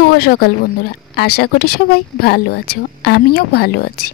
শুভ সকাল বন্ধুরা, আশা করি সবাই ভালো আছো। আমিও ভালো আছি।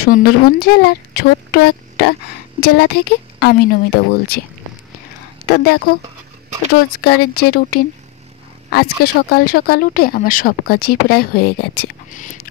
সুন্দরবন জেলার ছোট্ট একটা জেলা থেকে আমি নমিতা বলছি। তো দেখো, রোজগারের যে রুটিন, আজকে সকাল সকাল উঠে আমার সব কাজই প্রায় হয়ে গেছে।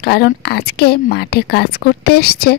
কারণ আজকে মাঠে কাজ করতে এসছে,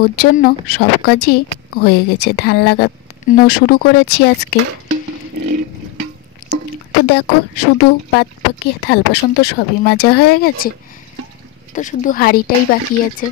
ওর জন্য সব কাজই হয়ে গেছে। ধান লাগানো শুরু করেছি আজকে। তো দেখো, শুধু বাদ বাকি থাল বাসন তো সবই মাজা হয়ে গেছে, তো শুধু হাঁড়িটাই বাকি আছে।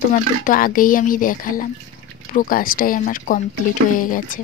তোমাদের তো আগেই আমি দেখালাম, পুরো কাজটাই আমার কমপ্লিট হয়ে গেছে।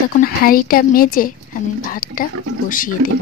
তখন হাঁড়িটা মেজে আমি ভাতটা বসিয়ে দেব,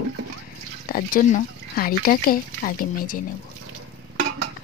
তার জন্য হাঁড়িটাকে আগে মেজে নেব।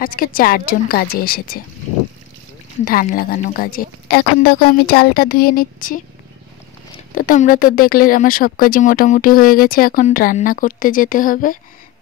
আজকে 4 জন কাজে এসেছে ধান লাগানো কাজে। এখন দেখো আমি চালটা ধুয়ে নিচ্ছি। তো তোমরা তো দেখলে আমার সব কাজই মোটামুটি হয়ে গেছে। এখন রান্না করতে যেতে হবে।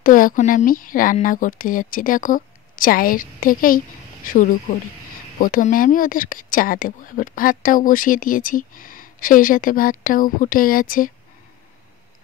তো এখন আমি রান্না করতে যাচ্ছি। দেখো, চায়ের থেকেই শুরু করি। প্রথমে আমি ওদেরকে চা দেবো, এবার ভাতটাও বসিয়ে দিয়েছি, সেই সাথে ভাতটাও ফুটে গেছে।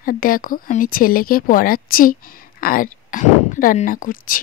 আর দেখো, আমি ছেলেকে পড়াচ্ছি আর রান্না করছি।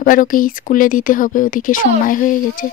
আবার ওকে স্কুলে দিতে হবে, ওদিকে সময় হয়ে গেছে।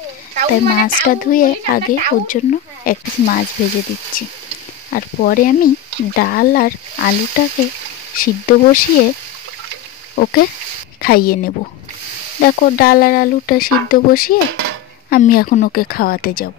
তাই মাছটা ধুয়ে আগে ওর জন্য এক পিস মাছ ভেজে দিচ্ছি। আর পরে আমি ডাল আর আলুটাকে সিদ্ধ বসিয়ে ওকে খাইয়ে নেব। দেখো, ডাল আর আলুটা সিদ্ধ বসিয়ে আমি এখন ওকে খাওয়াতে যাব।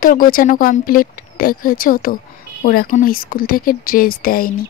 তোর গোছানো কমপ্লিট দেখেছো তো? ওর এখনও স্কুল থেকে ড্রেস দেয়নি।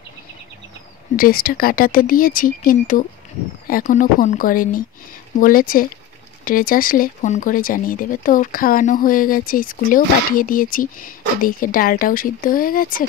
ড্রেসটা কাটাতে দিয়েছি, কিন্তু এখনও ফোন করেনি। বলেছে ড্রেস আসলে ফোন করে জানিয়ে দেবে। তো ওর খাওয়ানো হয়ে গেছে, স্কুলেও পাঠিয়ে দিয়েছি। এদিকে ডালটাও সিদ্ধ হয়ে গেছে।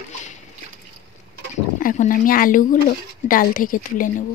এখন আমি আলুগুলো ডাল থেকে তুলে নেব।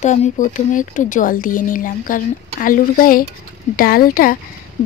তো আমি প্রথমে একটু জল দিয়ে নিলাম, কারণ আলুর গায়ে ডালটা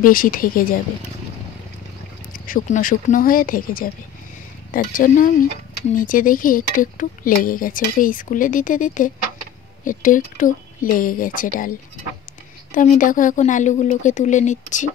বেশি থেকে যাবে, শুকনো শুকনো হয়ে থেকে যাবে। তার জন্য আমি নিচে দেখি একটু একটু লেগে গেছে। ওকে স্কুলে দিতে দিতে একটু একটু লেগে গেছে ডাল। তো আমি দেখো এখন আলুগুলোকে তুলে নিচ্ছি।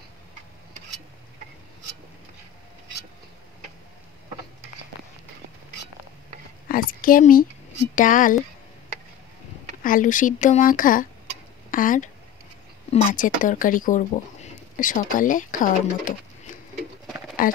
আজকে আমি ডাল, আলু সিদ্ধ মাখা আর মাছের তরকারি করব সকালে খাওয়ার মতো। আর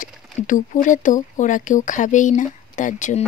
দুপুরে তো ওরা কেউ খাবেই না, তার জন্য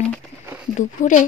দুপুরে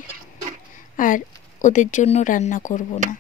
আর ওদের জন্য রান্না করব না।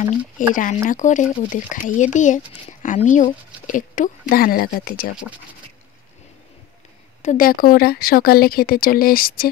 আমি এই রান্না করে ওদের খাইয়ে দিয়ে আমিও একটু ধান লাগাতে যাব। তো দেখো, ওরা সকালে খেতে চলে এসছে,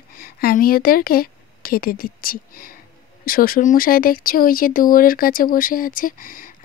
আমি ওদেরকে খেতে দিচ্ছি। শ্বশুরমশাই দেখছে ওই যে দুয়ারের কাছে বসে আছে,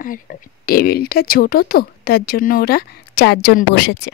আর টেবিলটা ছোট, তো তার জন্য ওরা 4 জন বসেছে।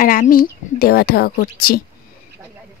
আর আমি দেওয়া থাওয়া করছি।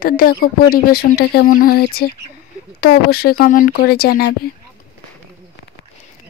তো দেখো পরিবেশনটা কেমন হয়েছে, তো অবশ্যই কমেন্ট করে জানাবে।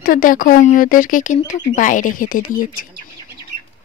তো দেখো, আমি ওদেরকে কিন্তু বাইরে খেতে দিয়েছি।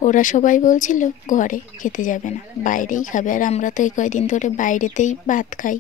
ওরা সবাই বলছিল ঘরে খেতে যাবে না, বাইরেই খাবে। আর আমরা তো এই কয়দিন ধরে বাইরেতেই ভাত খাই।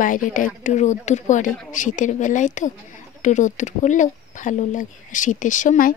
বাইরেটা একটু রোদ্দুর পড়ে, শীতের বেলায় তো একটু রোদ্দুর পড়লেও ভালো লাগে। আর শীতের সময়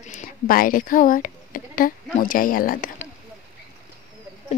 বাইরে খাওয়ার একটা মজাই আলাদা।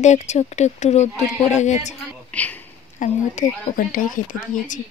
দেখছো একটু একটু রোদ্দুর পড়ে গেছে, আমি ওদের ওখানটাই খেতে দিয়েছি।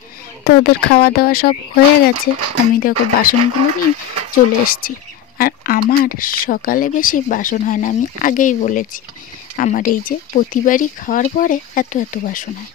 তো ওদের খাওয়া দাওয়া সব হয়ে গেছে। আমি দেখো বাসনগুলো নিয়ে চলে এসেছি। আর আমার সকালে বেশি বাসন হয় না, আমি আগেই বলেছি। আমার এই যে প্রতিবারই খাওয়ার পরে এত এত বাসন হয়।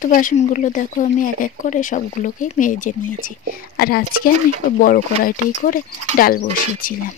তো বাসনগুলো দেখো আমি এক এক করে সবগুলোকেই মেজে নিয়েছি। আর আজকে আমি ওই বড় কড়াইটাই করে ডাল বসিয়েছিলাম।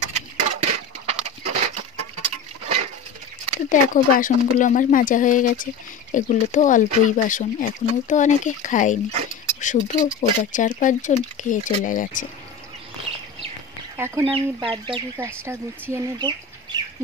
তো দেখো বাসনগুলো আমার মাজা হয়ে গেছে। এগুলো তো অল্পই বাসন, এখনও তো অনেকে খায়নি, শুধু ওরা 4-5 জন খেয়ে চলে গেছে। এখন আমি বাদ বাকি কাজটা গুছিয়ে নেব,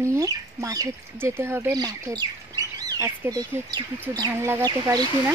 নিয়ে মাঠে যেতে হবে। মাঠে আজকে দেখি একটু কিছু ধান লাগাতে পারি কি না।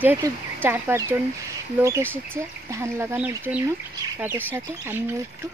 যেহেতু 4-5 জন লোক এসেছে ধান লাগানোর জন্য, তাদের সাথে আমিও একটু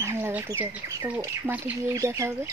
ধান লাগাতে যাব। তো মাঠে গিয়েই দেখা হবে।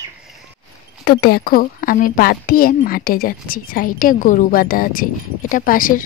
তো দেখো, আমি বাদ দিয়ে মাঠে যাচ্ছি। সাইডে গরু বাঁধা আছে, এটা পাশের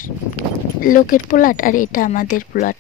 লোকের প্লট আর এটা আমাদের প্লট।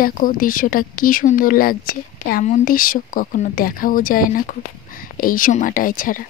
দেখো দৃশ্যটা কি সুন্দর লাগছে। এমন দৃশ্য কখনো দেখাও যায় না খুব এই সময়টায় ছাড়া।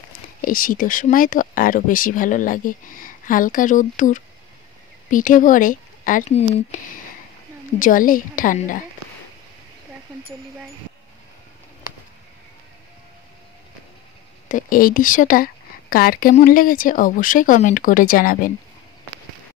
এই শীতের সময় তো আরও বেশি ভালো লাগে। হালকা রোদ্দুর পিঠে ভরে আর জলে ঠান্ডা। এখন চলি ভাই। তো এই দৃশ্যটা কার কেমন লেগেছে অবশ্যই কমেন্ট করে জানাবেন।